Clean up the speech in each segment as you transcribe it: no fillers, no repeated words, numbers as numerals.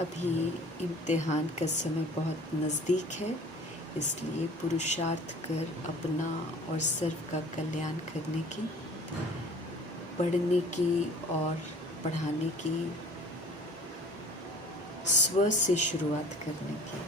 अभी इम्तिहान का समय बहुत नज़दीक है, इसलिए पुरुषार्थ कर अपना और सर्व का कल्याण करने की, पढ़ने की और पढ़ाने की, स्व से शुरुआत करने की।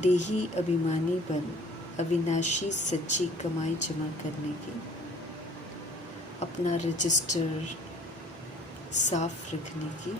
देही अभिमानी बन अविनाशी सच्ची कमाई जमा करने की, अपना रजिस्टर साफ रखने की,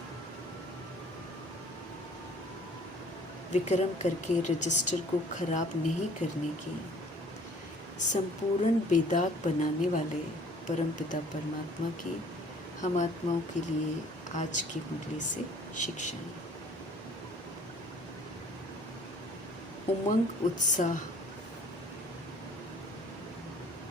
विक्रम करके रजिस्टर को खराब नहीं करने की, संपूर्ण बेदाग बनाने वाले परमपिता परमात्मा की हम आत्माओं के लिए आज की मुरली से शिक्षाएं। उमंग उत्साह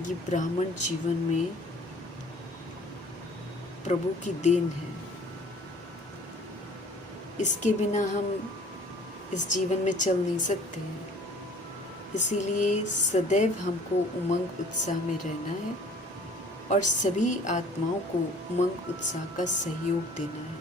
ये ब्राह्मण जीवन में प्रभु की देन है। इसके बिना हम इस जीवन में चल नहीं सकते हैं। इसीलिए सदैव हमको उमंग उत्साह में रहना है और सभी आत्माओं को उमंग उत्साह का सहयोग देना है।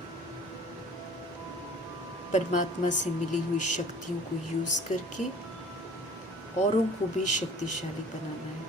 परमात्मा से मिली हुई शक्तियों को यूज़ करके औरों को भी शक्तिशाली बनाना है,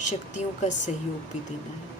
शक्तियों का सहयोग भी देना है।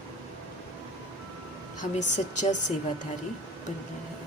हमें सच्चा सेवाधारी बनना है।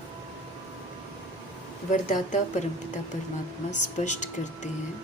वरदाता परमपिता परमात्मा स्पष्ट करते हैं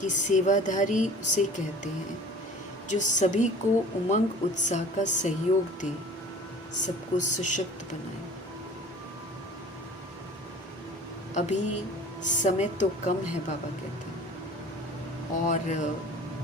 कि सेवाधारी उसे कहते हैं जो सभी को उमंग उत्साह का सहयोग दे, सबको सशक्त बनाए। अभी समय तो कम है, बाबा कहते हैं, और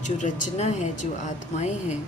जो रचना है, जो आत्माएं हैं,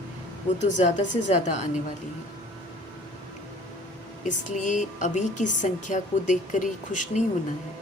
वो तो ज़्यादा से ज़्यादा आने वाली हैं। इसलिए अभी की संख्या को देखकर ही खुश नहीं होना है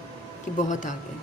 कि बहुत आ गए।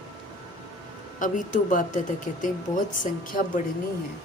अभी तो बाप दादा कहते हैं बहुत संख्या बढ़नी है।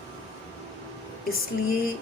इसलिए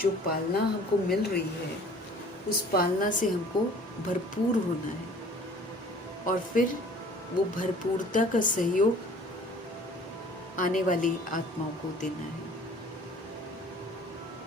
जो पालना हमको मिल रही है, उस पालना से हमको भरपूर होना है और फिर वो भरपूरता का सहयोग आने वाली आत्माओं को देना है।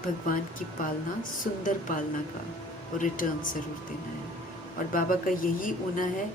भगवान की पालना, सुंदर पालना का और रिटर्न ज़रूर देना है। और बाबा का यही होना है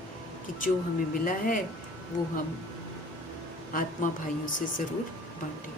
कि जो हमें मिला है वो हम आत्मा भाइयों से ज़रूर बांटें।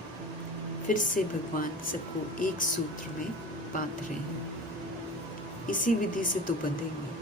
फिर से भगवान सबको एक सूत्र में बांध रहे हैं। इसी विधि से तो बंधेंगे।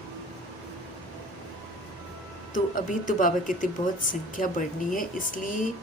तो अभी तो बाबा कहते बहुत संख्या बढ़नी है, इसलिए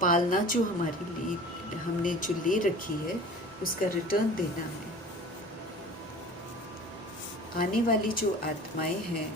पालना जो हमारी लिए हमने जो ले रखी है उसका रिटर्न देना है। आने वाली जो आत्माएं हैं,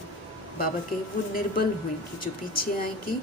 बाबा के वो निर्बल होंगी, जो पीछे आएंगी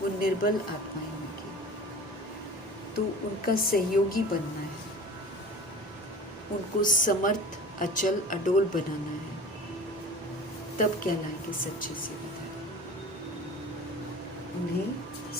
वो निर्बल आत्माएं होंगी। तो उनका सहयोगी बनना है, उनको समर्थ, अचल, अडोल बनाना है। तब कहलाएंगे सच्चे सेवाधारी। उन्हें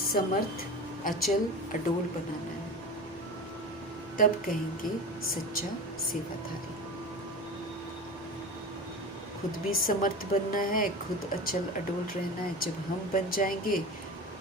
समर्थ, अचल, अडोल बनाना है, तब कहेंगे सच्चा सेवाधारी। खुद भी समर्थ बनना है, खुद अचल अडोल रहना है। जब हम बन जाएंगे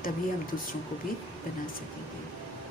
तभी हम दूसरों को भी बना सकेंगे।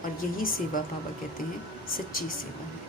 और यही सेवा बाबा कहते हैं सच्ची सेवा है।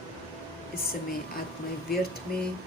इस समय आत्माएं व्यर्थ में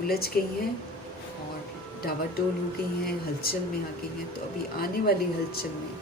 उलझ गई हैं और डावाडोल हो गई हैं, हलचल में आ गई हैं। तो अभी आने वाली हलचल में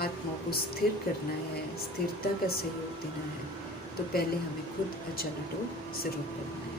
आत्माओं को स्थिर करना है, स्थिरता का सहयोग देना है। तो पहले हमें खुद अचल अडोल जरूर करना है।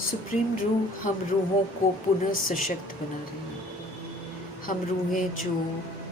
सुप्रीम रूह हम रूहों को पुनः सशक्त बना रहे हैं। हम रूहें जो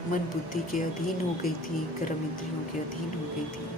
मन बुद्धि के अधीन हो गई थी, कर्म इंद्रियों के अधीन हो गई थी,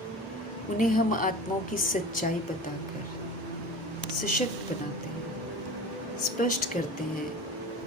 उन्हें हम आत्माओं की सच्चाई बताकर सशक्त बनाते हैं। स्पष्ट करते हैं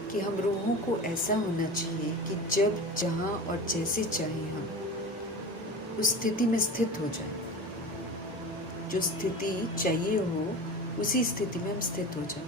कि हम रूहों को ऐसा होना चाहिए कि जब, जहाँ और जैसे चाहे हम उस स्थिति में स्थित हो जाए। जो स्थिति चाहिए हो उसी स्थिति में हम स्थित हो जाएं।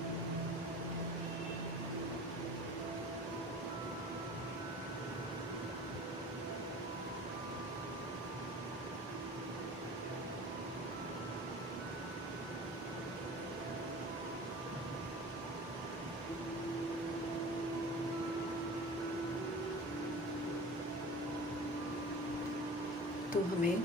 तो हमें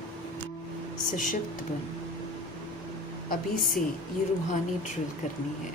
सशक्त बन अभी से ये रूहानी ड्रिल करनी है।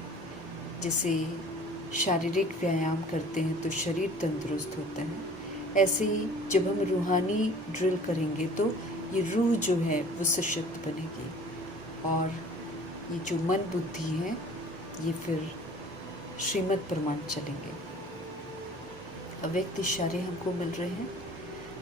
जैसे शारीरिक व्यायाम करते हैं तो शरीर तंदुरुस्त होता है, ऐसे ही जब हम रूहानी ड्रिल करेंगे तो ये रूह जो है वो सशक्त बनेगी और ये जो मन बुद्धि है ये फिर श्रीमत प्रमाण चलेंगे। अव्यक्त इशारे हमको मिल रहे हैं,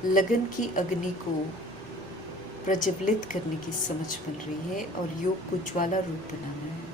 लगन की अग्नि को प्रज्वलित करने की समझ मिल रही है और योग को ज्वाला रूप बनाना है।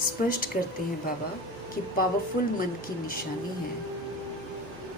स्पष्ट करते हैं बाबा कि पावरफुल मन की निशानी है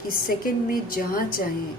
कि सेकंड में जहाँ चाहें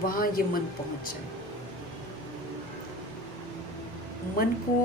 वहाँ ये मन पहुँच जाए। मन को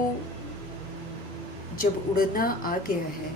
जब उड़ना आ गया है,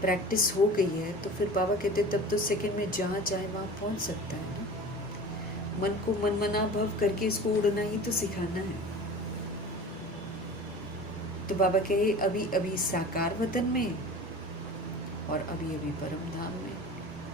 प्रैक्टिस हो गई है, तो फिर बाबा कहते तब तो सेकंड में जहाँ चाहे वहाँ पहुँच सकता है ना। मन को मनमना भव करके इसको उड़ना ही तो सिखाना है। तो बाबा कहे अभी अभी साकार वतन में और अभी अभी परम धाम में,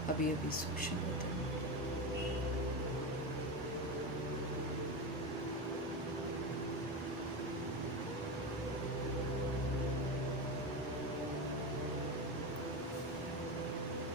अभी अभी सूक्ष्म वतन में।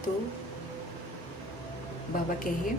तो बाबा कहे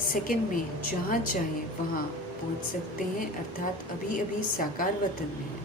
सेकंड में जहाँ चाहे वहाँ पहुँच सकते हैं, अर्थात अभी अभी साकार वतन में है,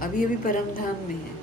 अभी अभी परम धाम में है,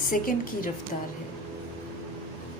सेकंड की रफ्तार है।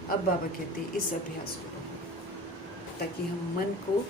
अब बाबा कहते हैं इस अभ्यास को ताकि हम मन को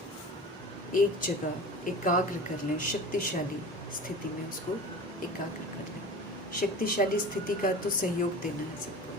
एक जगह एकाग्र कर लें, शक्तिशाली स्थिति में उसको एकाग्र कर लें। शक्तिशाली स्थिति का तो सहयोग देना है सबको।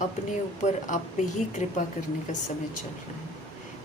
अपने ऊपर आप पे ही कृपा करने का समय चल रहा है,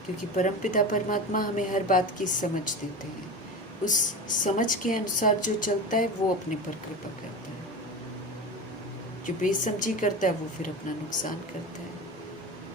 क्योंकि परमपिता परमात्मा हमें हर बात की समझ देते हैं। उस समझ के अनुसार जो चलता है वो अपने पर कृपा करता है, जो बेसमझी करता है वो फिर अपना नुकसान करता है।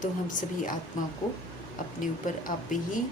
तो हम सभी आत्मा को अपने ऊपर आप पे ही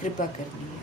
कृपा करनी है।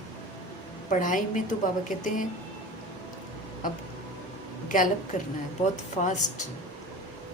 पढ़ाई में तो बाबा कहते हैं अब गैलप करना है, बहुत फास्ट,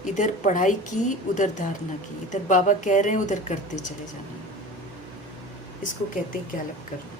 इधर पढ़ाई की उधर धारणा की, इधर बाबा कह रहे हैं उधर करते चले जाना है। इसको कहते हैं गैलप करना।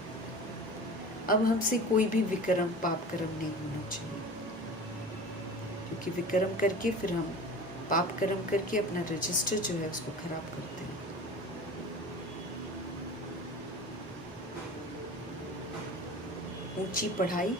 अब हमसे कोई भी विक्रम पाप कर्म नहीं होना चाहिए, क्योंकि विक्रम करके फिर हम पाप कर्म करके अपना रजिस्टर जो है उसको खराब करते हैं। ऊंची पढ़ाई,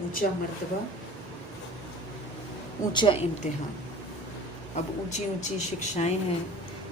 ऊंचा मर्तबा, ऊंचा इम्तिहान। अब ऊंची ऊंची शिक्षाएं हैं,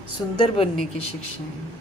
सुंदर बनने की शिक्षाएं हैं,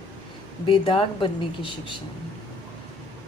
बेदाग बनने की शिक्षाएं हैं,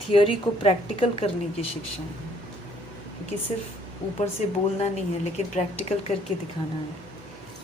थियोरी को प्रैक्टिकल करने की शिक्षाएं हैं, क्योंकि सिर्फ ऊपर से बोलना नहीं है लेकिन प्रैक्टिकल करके दिखाना है।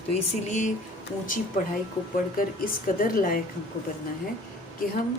तो इसीलिए ऊंची पढ़ाई को पढ़कर इस कदर लायक हमको बनना है कि हम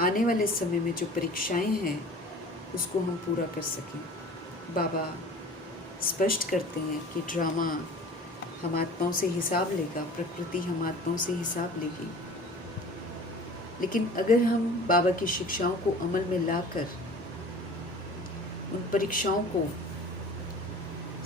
आने वाले समय में जो परीक्षाएं हैं उसको हम पूरा कर सकें। बाबा स्पष्ट करते हैं कि ड्रामा हम आत्माओं से हिसाब लेगा, प्रकृति हम आत्माओं से हिसाब लेगी, लेकिन अगर हम बाबा की शिक्षाओं को अमल में लाकर उन परीक्षाओं को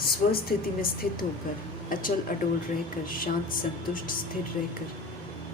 स्वस्थिति में स्थित होकर, अचल अडोल रहकर, शांत संतुष्ट स्थिर रहकर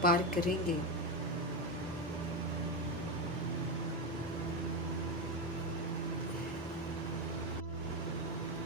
पार करेंगे,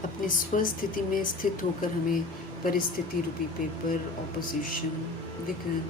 अपने स्वस्थिति में स्थित होकर हमें परिस्थिति रूपी पेपर, ऑपोजिशन, विघ्न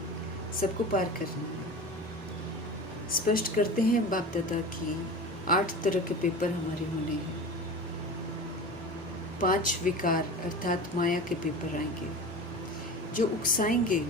सबको पार करना है। स्पष्ट करते हैं बाप दादा की 8 तरह के पेपर हमारे होने हैं। 5 विकार अर्थात माया के पेपर आएंगे जो उकसाएंगे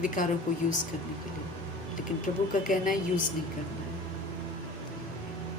विकारों को यूज़ करने के लिए, लेकिन प्रभु का कहना है यूज़ नहीं करना है।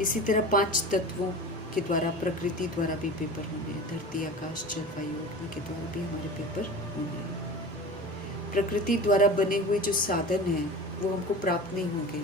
इसी तरह 5 तत्वों के द्वारा, प्रकृति द्वारा भी पेपर होने हैं। धरती, आकाश, जल, वायु, अग्नि के द्वारा भी हमारे पेपर होने हैं। प्रकृति द्वारा बने हुए जो साधन हैं वो हमको प्राप्त नहीं होंगे,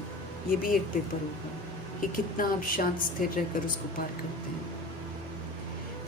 ये भी एक पेपर होगा कि कितना आप शांत स्थिर रहकर उसको पार करते हैं।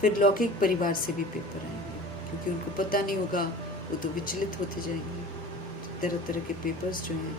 फिर लौकिक परिवार से भी पेपर आएंगे, क्योंकि उनको पता नहीं होगा, वो तो विचलित होते जाएंगे। तरह तरह के पेपर्स जो हैं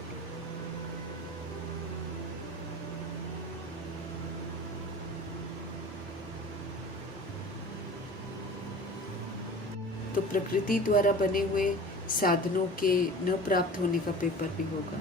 तो प्रकृति द्वारा बने हुए साधनों के न प्राप्त होने का पेपर भी होगा।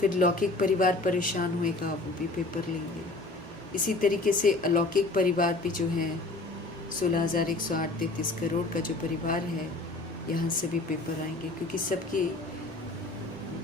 फिर लौकिक परिवार परेशान होएगा, वो भी पेपर लेंगे। इसी तरीके से अलौकिक परिवार भी जो है 16,108 करोड़ का जो परिवार है, यहाँ से भी पेपर आएंगे, क्योंकि सबकी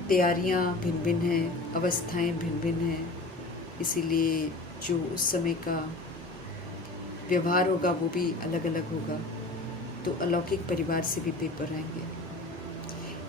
तैयारियाँ भिन्न भिन्न हैं, अवस्थाएं भिन्न भिन्न हैं। इसीलिए जो उस समय का व्यवहार होगा वो भी अलग अलग होगा। तो अलौकिक परिवार से भी पेपर आएंगे,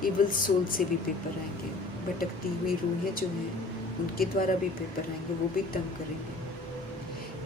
इविल सोल से भी पेपर आएंगे, भटकती हुई रूहें जो हैं उनके द्वारा भी पेपर आएंगे, वो भी तंग करेंगे।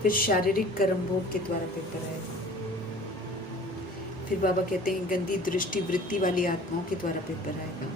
फिर शारीरिक कर्म भोग के द्वारा पेपर आएगा। फिर बाबा कहते हैं गंदी दृष्टि वृत्ति वाली आत्माओं के द्वारा पेपर आएगा।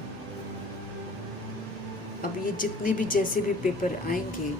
अब ये जितने भी जैसे भी पेपर आएंगे,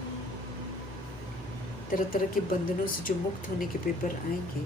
तरह तरह के बंधनों से जो मुक्त होने के पेपर आएंगे,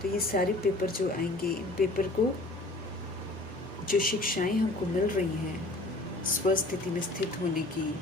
तो ये सारे पेपर जो आएंगे, इन पेपर को जो शिक्षाएं हमको मिल रही हैं स्वस्थिति में स्थित होने की,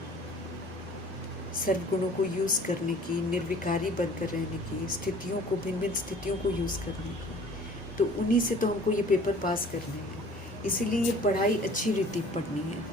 सर्वगुणों को यूज़ करने की, निर्विकारी बनकर रहने की, स्थितियों को भिन्न भिन्न स्थितियों को यूज़ करने की, तो उन्हीं से तो हमको ये पेपर पास करने हैं। इसीलिए ये पढ़ाई अच्छी रीति पढ़नी है।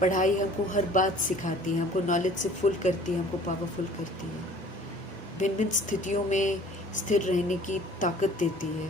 पढ़ाई हमको हर बात सिखाती है, हमको नॉलेज से फुल करती है, हमको पावरफुल करती है, भिन्न भिन्न स्थितियों में स्थिर रहने की ताकत देती है।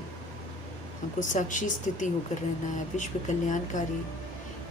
हमको साक्षी स्थिति होकर रहना है, विश्व कल्याणकारी,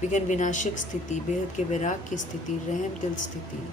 विघ्न विनाशक स्थिति, बेहद के वैराग की स्थिति, रहम दिल स्थिति,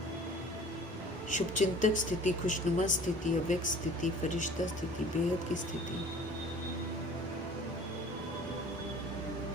शुभचिंतक स्थिति, खुशनुमा स्थिति, अव्यक्त स्थिति, फरिश्ता स्थिति, बेहद की स्थिति,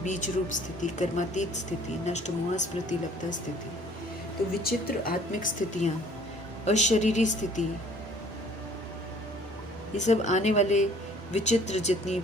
बीज रूप स्थिति, कर्मातीत स्थिति, नष्ट मोह स्मृति लगता स्थिति। तो विचित्र आत्मिक स्थितियाँ, अशरीरी स्थिति, ये सब आने वाले जितनी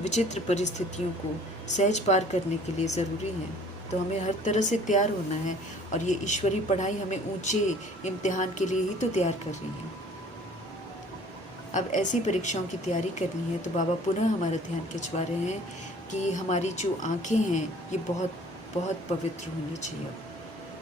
विचित्र परिस्थितियों को सहज पार करने के लिए ज़रूरी है। तो हमें हर तरह से तैयार होना है, और ये ईश्वरीय पढ़ाई हमें ऊंचे इम्तिहान के लिए ही तो तैयार कर रही है। अब ऐसी परीक्षाओं की तैयारी करनी है, तो बाबा पुनः हमारा ध्यान खिंचवा रहे हैं कि हमारी जो आँखें हैं ये बहुत बहुत पवित्र होनी चाहिए।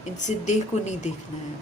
इनसे देह को नहीं देखना है,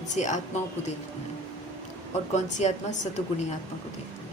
इनसे आत्माओं को देखना है। और कौन सी आत्मा? सतोगुणी आत्मा को देखना है।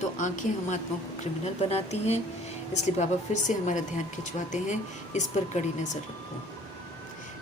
तो आंखें हम आत्मा को क्रिमिनल बनाती हैं, इसलिए बाबा फिर से हमारा ध्यान खिंचवाते हैं, इस पर कड़ी नज़र रखो।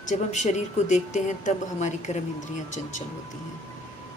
जब हम शरीर को देखते हैं तब हमारी कर्म इंद्रियां चंचल होती हैं,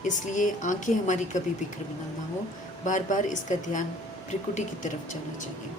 इसलिए आंखें हमारी कभी भी क्रिमिनल ना हो। बार बार इसका ध्यान प्रकृति की तरफ जाना चाहिए।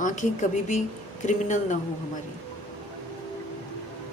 आंखें कभी भी क्रिमिनल ना हो हमारी,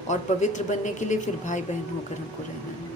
और पवित्र बनने के लिए फिर भाई बहन होकर हमको रहना है।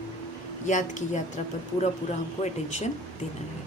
याद की यात्रा पर पूरा पूरा हमको अटेंशन देना है।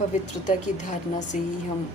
पवित्रता की धारणा से ही हम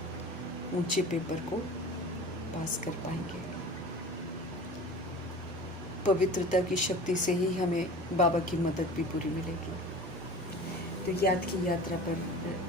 ऊंचे पेपर को पास कर पाएंगे। पवित्रता की शक्ति से ही हमें बाबा की मदद भी पूरी मिलेगी। तो याद की यात्रा पर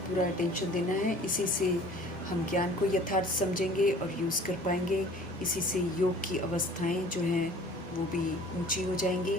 पूरा अटेंशन देना है। इसी से हम ज्ञान को यथार्थ समझेंगे और यूज़ कर पाएंगे। इसी से योग की अवस्थाएं जो हैं वो भी ऊंची हो जाएंगी,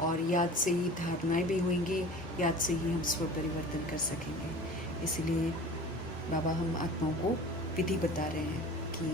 और याद से ही धारणाएं भी होंगी, याद से ही हम स्व परिवर्तन कर सकेंगे। इसलिए बाबा हम आत्माओं को विधि बता रहे हैं कि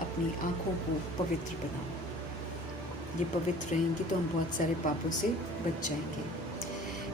अपनी आँखों को पवित्र बनाओ। ये पवित्र रहेंगी तो हम बहुत सारे पापों से बच जाएंगे।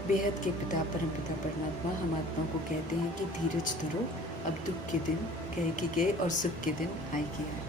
बेहद के पिता परम पिता परमात्मा हम आत्मा को कहते हैं कि धीरज धरो, अब दुख के दिन कह के गए और सुख के दिन आएगी है।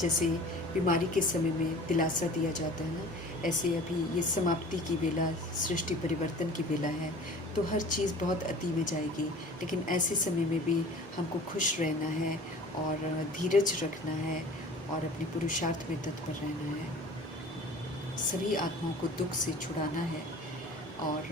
जैसे बीमारी के समय में दिलासा दिया जाता है ना, ऐसे अभी ये समाप्ति की वेला, सृष्टि परिवर्तन की वेला है, तो हर चीज़ बहुत अति में जाएगी। लेकिन ऐसे समय में भी हमको खुश रहना है और धीरज रखना है और अपने पुरुषार्थ में तत्पर रहना है। सभी आत्माओं को दुख से छुड़ाना है, और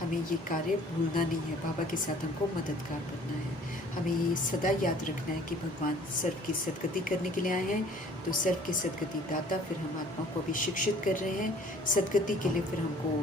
हमें ये कार्य भूलना नहीं है। बाबा के साथ हमको मददगार बनना है। हमें ये सदा याद रखना है कि भगवान सर्व की सदगति करने के लिए आए हैं, तो सर्व के सदगति दाता। फिर हम आत्मा को भी शिक्षित कर रहे हैं सदगति के लिए। फिर हमको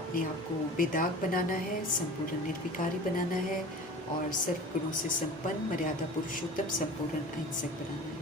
अपने आप को बेदाग बनाना है, संपूर्ण निर्विकारी बनाना है, और सर्व गुणों से संपन्न मर्यादा पुरुषोत्तम संपूर्ण अहिंसक बनाना है।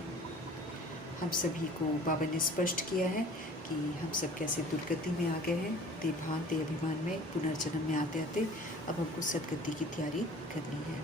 हम सभी को बाबा ने स्पष्ट किया है कि हम सब कैसे दुर्गति में आ गए हैं, देभान दे अभिमान में, पुनर्जन्म में आते आते। अब हमको सदगति की तैयारी करनी है।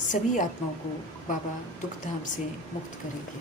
सभी आत्माओं को बाबा दुख धाम से मुक्त करेंगे,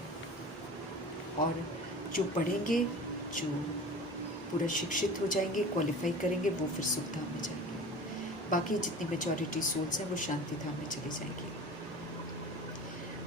और जो पढ़ेंगे, जो पूरा शिक्षित हो जाएंगे, क्वालिफाई करेंगे, वो फिर सुख धाम में जाएंगे। बाकी जितनी मेजॉरिटी सोल्स हैं वो शांति धाम में चली जाएंगी।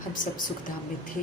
हम सब सुख धाम में थे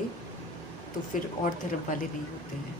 तो फिर और धर्म वाले नहीं होते हैं।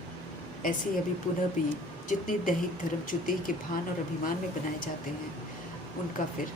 ऐसे ही अभी पुनः भी जितने दैहिक धर्म जो देह के भान और अभिमान में बनाए जाते हैं उनका फिर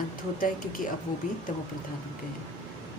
अंत होता है, क्योंकि अब वो भी तमो प्रधान हो गए हैं।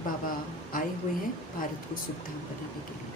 बाबा आए हुए हैं भारत को सुख धाम बनाने के लिए।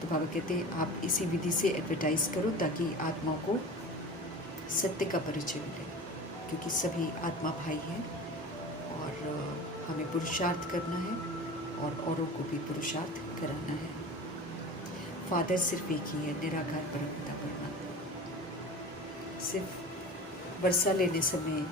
तो बाबा कहते हैं आप इसी विधि से एडवर्टाइज करो ताकि आत्माओं को सत्य का परिचय मिले, क्योंकि सभी आत्मा भाई हैं और हमें पुरुषार्थ करना है और औरों को भी पुरुषार्थ कराना है। फादर सिर्फ एक ही है, निराकार परमपिता परमात्मा। सिर्फ वर्षा लेने समय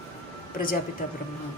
प्रजापिता ब्रह्मा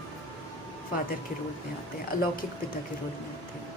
फादर के रोल में आते हैं, अलौकिक पिता के रोल में आते हैं।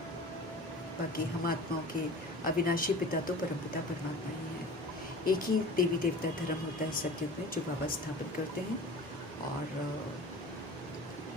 बाकी हम आत्माओं के अविनाशी पिता तो परमपिता परमात्मा ही है। एक ही देवी देवता धर्म होता है सतयुग में जो बाबा स्थापित करते हैं, और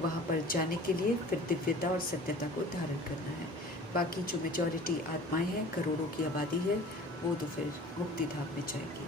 वहाँ पर जाने के लिए फिर दिव्यता और सत्यता को धारण करना है। बाकी जो मेजॉरिटी आत्माएं हैं, करोड़ों की आबादी है, वो तो फिर मुक्ति धाम में जाएगी।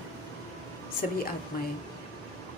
सभी आत्माएं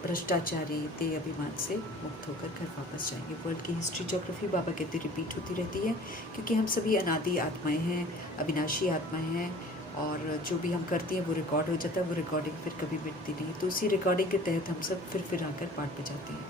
भ्रष्टाचारी देह अभिमान से मुक्त होकर घर वापस जाएंगे। वर्ल्ड की हिस्ट्री ज्योग्राफी बाबा कहते रिपीट होती रहती है, क्योंकि हम सभी अनादि आत्माएं हैं, अविनाशी आत्माएं हैं, और जो भी हम करती हैं वो रिकॉर्ड हो जाता है। वो रिकॉर्डिंग फिर कभी मिटती नहीं है। तो उसी रिकॉर्डिंग के तहत हम सब फिर आकर पाठ पे जाते हैं।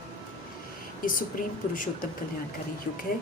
ये सुप्रीम पुरुषोत्तम कल्याणकारी युग है।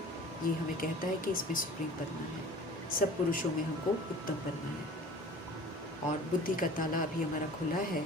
ये हमें कहता है कि इसमें सुप्रीम बनना है, सब पुरुषों में हमको उत्तम बनना है। और बुद्धि का ताला अभी हमारा खुला है,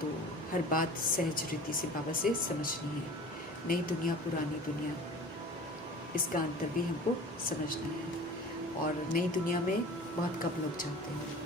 तो हर बात सहज रीति से बाबा से समझनी है। नई दुनिया, पुरानी दुनिया, इसका अंतर भी हमको समझना है। और नई दुनिया में बहुत कम लोग जाते हैं,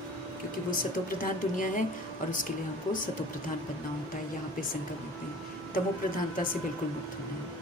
क्योंकि वो सतो प्रधान दुनिया है, और उसके लिए हमको सतो प्रधान बनना होता है। यहाँ पे संगम में तमो प्रधानता से बिल्कुल मुक्त होना है।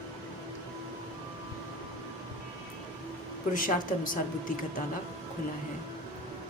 पुरुषार्थ अनुसार बुद्धि का ताला खुला है,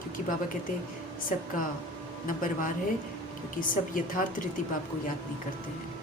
क्योंकि बाबा कहते हैं सबका नंबरवार है, क्योंकि सब यथार्थ रीति बाप को याद नहीं करते हैं।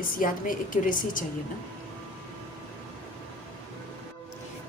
इस याद में एक्यूरेसी चाहिए ना।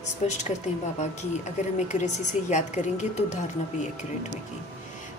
स्पष्ट करते हैं बाबा कि अगर हम एक्यूरेसी से याद करेंगे तो धारणा भी एक्यूरेट होगी।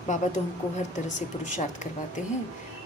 बाबा तो हमको हर तरह से पुरुषार्थ करवाते हैं,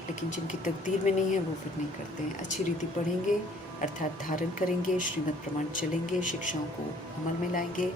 लेकिन जिनकी तकदीर में नहीं है वो फिर नहीं करते हैं। अच्छी रीति पढ़ेंगे, अर्थात धारण करेंगे, श्रीमद् प्रमाण चलेंगे, शिक्षाओं को अमल में लाएंगे,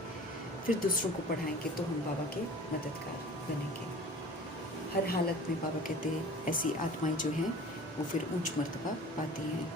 फिर दूसरों को पढ़ाएंगे, तो हम बाबा के मददगार बनेंगे। हर हालत में बाबा कहते हैं ऐसी आत्माएं जो हैं वो फिर ऊंच मर्तबा पाती हैं।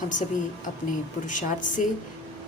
हम सभी अपने पुरुषार्थ से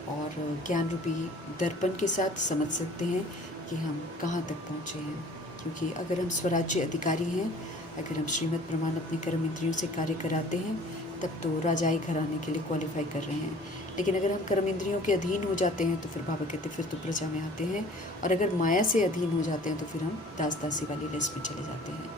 और ज्ञान रूपी दर्पण के साथ समझ सकते हैं कि हम कहाँ तक पहुँचे हैं। क्योंकि अगर हम स्वराज्य अधिकारी हैं, अगर हम श्रीमद् प्रमाण अपने कर्म इंद्रियों से कार्य कराते हैं, तब तो राजाई घराने के लिए क्वालिफाई कर रहे हैं। लेकिन अगर हम कर्म इंद्रियों के अधीन हो जाते हैं तो फिर बाबा कहते फिर तो प्रजा में आते हैं, और अगर माया से अधीन हो जाते हैं तो फिर हम दास दासी वाली लिस्ट में चले जाते हैं।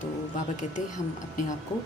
तो बाबा कहते हैं हम अपने आप को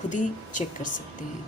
खुद ही चेक कर सकते हैं।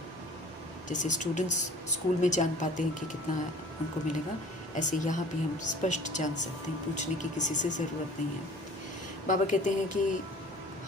जैसे स्टूडेंट्स स्कूल में जान पाते हैं कि कितना उनको मिलेगा, ऐसे यहाँ भी हम स्पष्ट जान सकते हैं, पूछने की किसी से ज़रूरत नहीं है। बाबा कहते हैं कि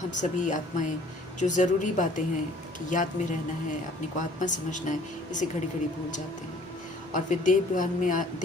हम सभी आत्माएं जो ज़रूरी बातें हैं कि याद में रहना है, अपने को आत्मा समझना है, इसे घड़ी घड़ी भूल जाते हैं, और फिर देह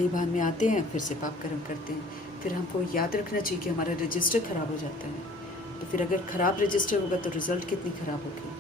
भान में आते हैं, फिर से पाप कर्म करते हैं। फिर हमको याद रखना चाहिए कि हमारा रजिस्टर ख़राब हो जाता है। तो फिर अगर ख़राब रजिस्टर होगा तो रिज़ल्ट कितनी ख़राब होगी,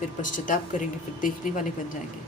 फिर पश्चाताप करेंगे, फिर देखने वाले बन जाएंगे।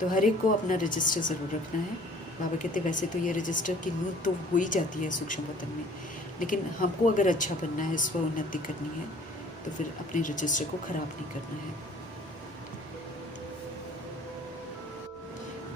तो हर एक को अपना रजिस्टर ज़रूर रखना है। बाबा कहते वैसे तो ये रजिस्टर की नूत तो हो ही जाती है सूक्ष्म वतन में, लेकिन हमको अगर अच्छा बनना है, स्व उन्नति करनी है, तो फिर अपने रजिस्टर को ख़राब नहीं करना है।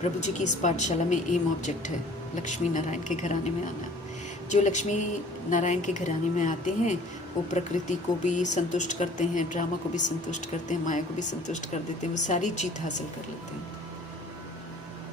प्रभु जी की इस पाठशाला में एम ऑब्जेक्ट है लक्ष्मी नारायण के घराने में आना। जो लक्ष्मी नारायण के घराने में आते हैं वो प्रकृति को भी संतुष्ट करते हैं, ड्रामा को भी संतुष्ट करते हैं, माया को भी संतुष्ट कर देते हैं, वो सारी जीत हासिल कर लेते हैं।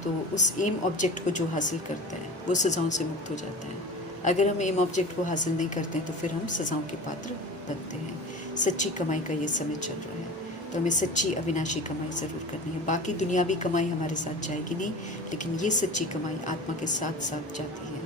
तो उस एम ऑब्जेक्ट को जो हासिल करता है वो सज़ाओं से मुक्त हो जाता है। अगर हम एम ऑब्जेक्ट को हासिल नहीं करते हैं तो फिर हम सज़ाओं के पात्र बनते हैं। सच्ची कमाई का ये समय चल रहा है, तो हमें सच्ची अविनाशी कमाई ज़रूर करनी है। बाकी दुनियावी कमाई हमारे साथ जाएगी नहीं, लेकिन ये सच्ची कमाई आत्मा के साथ साथ जाती है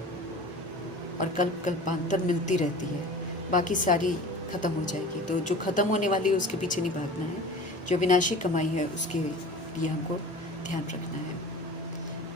और कल्प कल्पांतर मिलती रहती है। बाकी सारी ख़त्म हो जाएगी, तो जो ख़त्म होने वाली है उसके पीछे नहीं भागना है। जो विनाशी कमाई है उसके ये हमको ध्यान रखना है।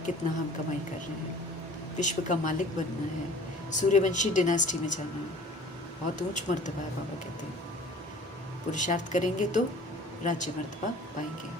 कितना हम कमाई कर रहे हैं, विश्व का मालिक बनना है, सूर्यवंशी डिनास्टी में जाना है, बहुत ऊंच मर्तबा है। बाबा कहते हैं पुरुषार्थ करेंगे तो राज्य मर्तबा पाएंगे।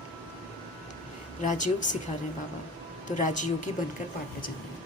राजयोग सिखा रहे हैं बाबा, तो राजयोगी बनकर पाठ बजाना है।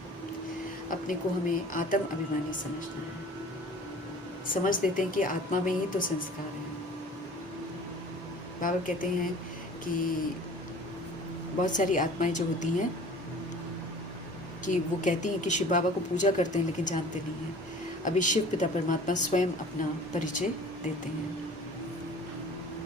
अपने को हमें आत्म अभिमानी समझना है। समझ देते हैं कि आत्मा में ही तो संस्कार है। बाबा कहते हैं कि बहुत सारी आत्माएं जो होती हैं कि वो कहती हैं कि शिव बाबा को पूजा करते हैं लेकिन जानते नहीं हैं। अभी शिव पिता परमात्मा स्वयं अपना परिचय देते हैं।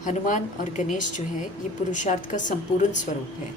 हनुमान और गणेश जो है ये पुरुषार्थ का संपूर्ण स्वरूप है,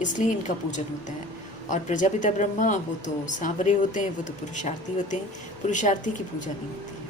इसलिए इनका पूजन होता है। और प्रजापिता ब्रह्मा वो तो सांवरे होते हैं, वो तो पुरुषार्थी होते हैं, पुरुषार्थी की पूजा नहीं होती है।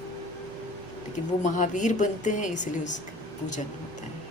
लेकिन वो महावीर बनते हैं इसलिए उसका पूजन होता है।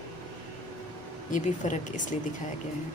ये भी फर्क इसलिए दिखाया गया है।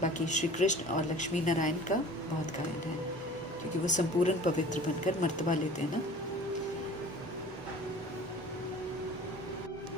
बाकी श्री कृष्ण और लक्ष्मी नारायण का बहुत गायन है, क्योंकि वो संपूर्ण पवित्र बनकर मर्तबा लेते हैं ना।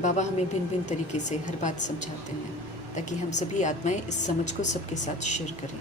बाबा हमें भिन्न भिन्न तरीके से हर बात समझाते हैं ताकि हम सभी आत्माएं इस समझ को सबके साथ शेयर करें।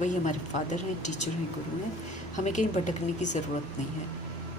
वही हमारे फादर हैं, टीचर हैं, गुरु हैं। हमें कहीं भटकने की ज़रूरत नहीं है,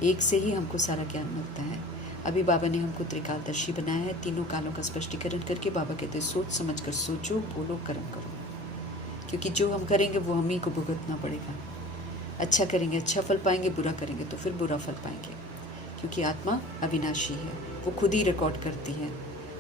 एक से ही हमको सारा ज्ञान मिलता है। अभी बाबा ने हमको त्रिकालदर्शी बनाया है, तीनों कालों का स्पष्टीकरण करके। बाबा कहते हैं सोच समझ कर सोचो, बोलो, कर्म करो, क्योंकि जो हम करेंगे वो हम ही को भुगतना पड़ेगा। अच्छा करेंगे अच्छा फल पाएंगे, बुरा करेंगे तो फिर बुरा फल पाएंगे, क्योंकि आत्मा अविनाशी है। वो खुद ही रिकॉर्ड करती है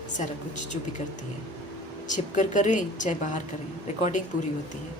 सारा कुछ जो भी करती है। छिप कर करें चाहे बाहर करें, रिकॉर्डिंग पूरी होती है।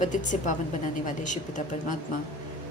पतित से पावन बनाने वाले शिव पिता परमात्मा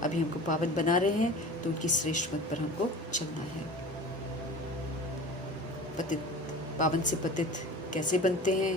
अभी हमको पावन बना रहे हैं, तो उनकी श्रेष्ठ मत पर हमको चलना है। पतित पावन से पतित कैसे बनते हैं,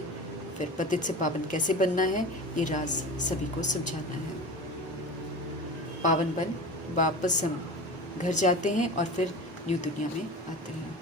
फिर पतित से पावन कैसे बनना है, ये राज सभी को समझाना है। पावन बन वापस हम घर जाते हैं और फिर न्यू दुनिया में आते हैं।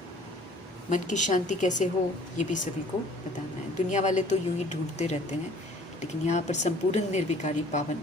मन की शांति कैसे हो ये भी सभी को बताना है। दुनिया वाले तो यूं ही ढूंढते रहते हैं, लेकिन यहाँ पर संपूर्ण निर्विकारी पावन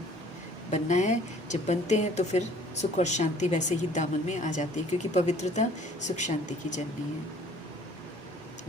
बनना है। जब बनते हैं तो फिर सुख और शांति वैसे ही दामन में आ जाती है, क्योंकि पवित्रता सुख शांति की जननी है।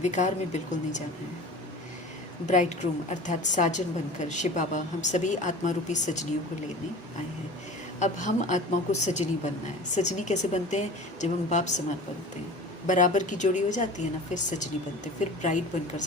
विकार में बिल्कुल नहीं जाना है। ब्राइड ग्रूम अर्थात साजन बनकर शिव बाबा हम सभी आत्मा रूपी सजनियों को लेने आए हैं। अब हम आत्माओं को सजनी बनना है। सजनी कैसे बनते हैं? जब हम बाप समान बनते हैं, बराबर की जोड़ी हो जाती है ना, फिर सजनी बनते, फिर ब्राइड बनकर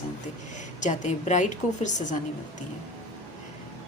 जाते हैं। ब्राइड को फिर सजा नहीं मिलती है।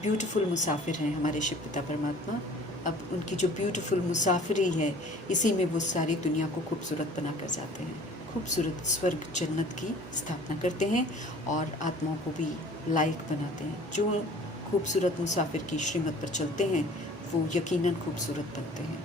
ब्यूटीफुल मुसाफिर हैं हमारे शिव पिता परमात्मा। अब उनकी जो ब्यूटीफुल मुसाफिरी है, इसी में वो सारी दुनिया को खूबसूरत बना कर जाते हैं। खूबसूरत स्वर्ग जन्नत की स्थापना करते हैं और आत्माओं को भी लायक बनाते हैं। जो खूबसूरत मुसाफिर की श्रीमत पर चलते हैं वो यकीनन खूबसूरत बनते हैं।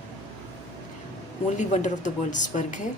Only wonder of the world स्वर्ग है,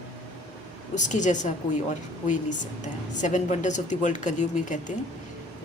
उसके जैसा कोई और हो ही नहीं सकता है। 7 वंडर्स ऑफ द वर्ल्ड कलयुग में कहते हैं,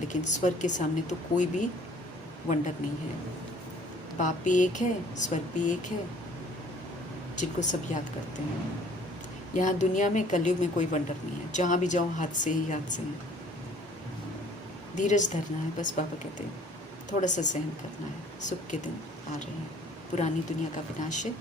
लेकिन स्वर्ग के सामने तो कोई भी वंडर नहीं है। बाप भी एक है, स्वर्ग भी एक है, जिनको सब याद करते हैं। यहाँ दुनिया में कलयुग में कोई वंडर नहीं है, जहाँ भी जाओ हादसे ही हादसे हैं। धीरज धरना है बस। बाबा कहते हैं थोड़ा सा सहन करना है, सुख के दिन आ रहे हैं। पुरानी दुनिया का विनाश है,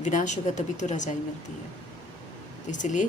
विनाश होगा तभी तो रजाई मिलती है। तो इसलिए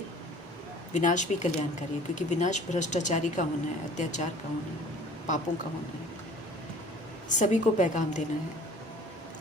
विनाश भी कल्याणकारी है, क्योंकि विनाश भ्रष्टाचारी का होना है, अत्याचार का होना है, पापों का होना है। सभी को पैगाम देना है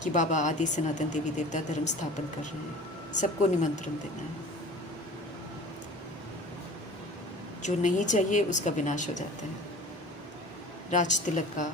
कि बाबा आदि सनातन देवी देवता धर्म स्थापन कर रहे हैं। सबको निमंत्रण देना है। जो नहीं चाहिए उसका विनाश हो जाता है। राज तिलक का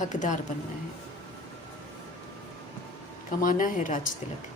हकदार बनना है, कमाना है राज तिलक।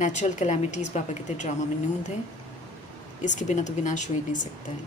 नेचुरल कैलामिटीज़ बाबा कहते ड्रामा में न्यूंद है, इसके बिना तो विनाश हो ही नहीं सकता है।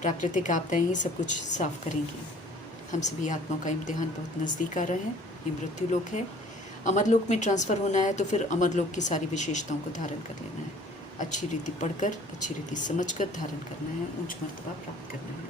प्राकृतिक आपदाएं ही सब कुछ साफ करेंगी। हम सभी आत्माओं का इम्तिहान बहुत नज़दीक आ रहा है। ये मृत्यु लोक है। अमरलोक में ट्रांसफ़र होना है तो फिर अमरलोक की सारी विशेषताओं को धारण कर लेना है। अच्छी रीति पढ़कर, अच्छी रीति समझकर धारण करना है, ऊंच मर्तबा प्राप्त करना है।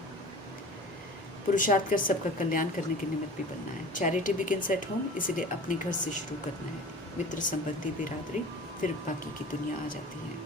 पुरुषार्थ कर सबका कल्याण करने के निमित्त भी बनना है। चैरिटी बिगिन्स एट होम, इसलिए अपने घर से शुरू करना है। मित्र संबंधी बिरादरी, फिर बाकी की दुनिया आ जाती है।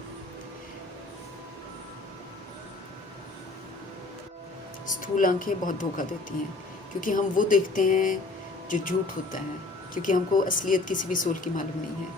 स्थूल आंखें बहुत धोखा देती हैं, क्योंकि हम वो देखते हैं जो झूठ होता है, क्योंकि हमको असलियत किसी भी सोल की मालूम नहीं है।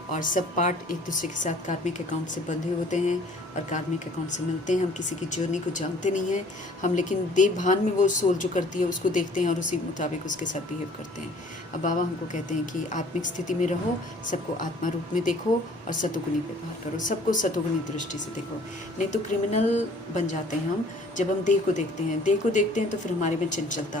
और सब पार्ट एक दूसरे के साथ कार्मिक अकाउंट से बंधे होते हैं और कार्मिक अकाउंट से मिलते हैं। हम किसी की जर्नी को जानते नहीं हैं हम, लेकिन देव भान में वो सोल जो करती है उसको देखते हैं और उसी मुताबिक उसके साथ बिहेव करते हैं। अब बाबा हमको कहते हैं कि आत्मिक स्थिति में रहो, सबको आत्मा रूप में देखो और सतोगुणी व्यवहार करो, सबको सतोगुणी दृष्टि से देखो। नहीं तो क्रिमिनल बन जाते हैं हम जब हम देह को देखते हैं। देह को देखते हैं तो फिर हमारे में चंचलता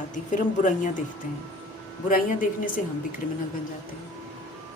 आती, फिर हम बुराइयाँ देखते हैं। बुराइयाँ देखने से हम भी क्रिमिनल बन जाते हैं।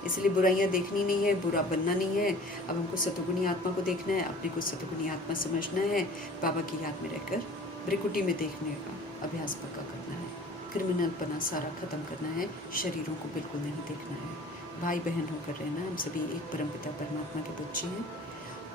इसलिए बुराइयाँ देखनी नहीं है, बुरा बनना नहीं है। अब हमको सतोगुणी आत्मा को देखना है, अपने को सतोगुणी आत्मा समझना है, बाबा की याद में रहकर ब्रिकुटी में देखने का अभ्यास पक्का करना है। क्रिमिनलपना सारा ख़त्म करना है, शरीरों को बिल्कुल नहीं देखना है। भाई बहन होकर रहना, हम सभी एक परमपिता परमात्मा के बच्चे हैं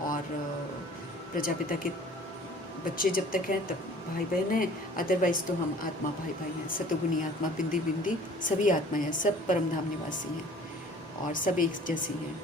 और प्रजापिता के बच्चे जब तक हैं तब भाई बहन हैं, अदरवाइज़ तो हम आत्मा भाई भाई हैं। सतोगुणी आत्मा बिंदी बिंदी सभी आत्माएं हैं, सब परमधाम निवासी हैं और सब एक जैसी हैं।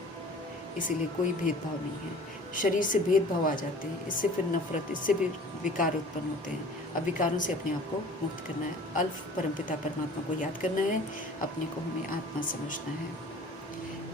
इसीलिए कोई भेदभाव नहीं है। शरीर से भेदभाव आ जाते हैं, इससे फिर नफरत, इससे भी विकार उत्पन्न होते हैं। अब विकारों से अपने आप को मुक्त करना है, अल्फ परमपिता परमात्मा को याद करना है, अपने को हमें आत्मा समझना है।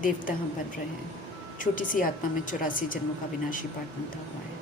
देवता हम बन रहे हैं, छोटी सी आत्मा में 84 जन्मों का विनाशी पाठ बंधा हुआ है।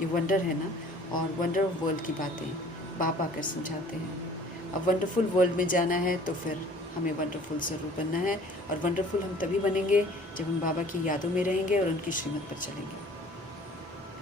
ये वंडर है ना, और वंडर ऑफ वर्ल्ड की बातें बाप आकर समझाते हैं। अब वंडरफुल वर्ल्ड में जाना है तो फिर हमें वंडरफुल ज़रूर बनना है, और वंडरफुल हम तभी बनेंगे जब हम बाबा की यादों में रहेंगे और उनकी श्रीमत पर चलेंगे।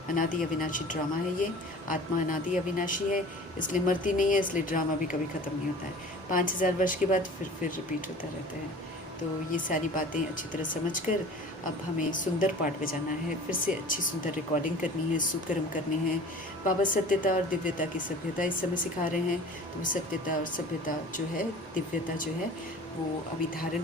अनादि अविनाशी ड्रामा है ये, आत्मा अनादि अविनाशी है, इसलिए मरती नहीं है, इसलिए ड्रामा भी कभी ख़त्म नहीं होता है। 5000 वर्ष के बाद फिर रिपीट होता रहता है। तो ये सारी बातें अच्छी तरह समझकर अब हमें सुंदर पाठ बजाना है, फिर से अच्छी सुंदर रिकॉर्डिंग करनी है, सुकर्म करने हैं। बाबा सत्यता और दिव्यता की सभ्यता इस समय सिखा रहे हैं, तो वो सत्यता और सभ्यता जो है, दिव्यता जो है, वो अभी धारण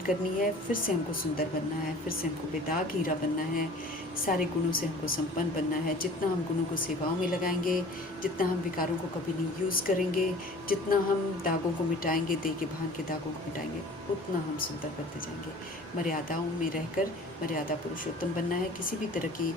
करनी है। फिर से हमको सुंदर बनना है, फिर से हमको बेदाग हीरा बनना है, सारे गुणों से हमको संपन्न बनना है। जितना हम गुणों को सेवाओं में लगाएंगे, जितना हम विकारों को कभी नहीं यूज़ करेंगे, जितना हम दागों को मिटाएंगे, देह के भान के दागों को मिटाएंगे, उतना हम सुंदर बनते जाएंगे। मर्यादाओं में रहकर मर्यादा पुरुषोत्तम बनना है। किसी भी तरह की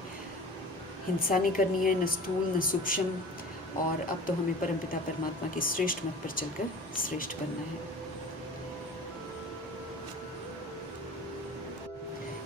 हिंसा नहीं करनी है, न स्थूल न सूक्ष्म। और अब तो हमें परमपिता परमात्मा के श्रेष्ठ मत पर चलकर श्रेष्ठ बनना है।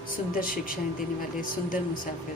सुंदर शिक्षाएं देने वाले सुंदर मुसाफिर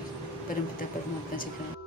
परमपिता परमात्मा जी का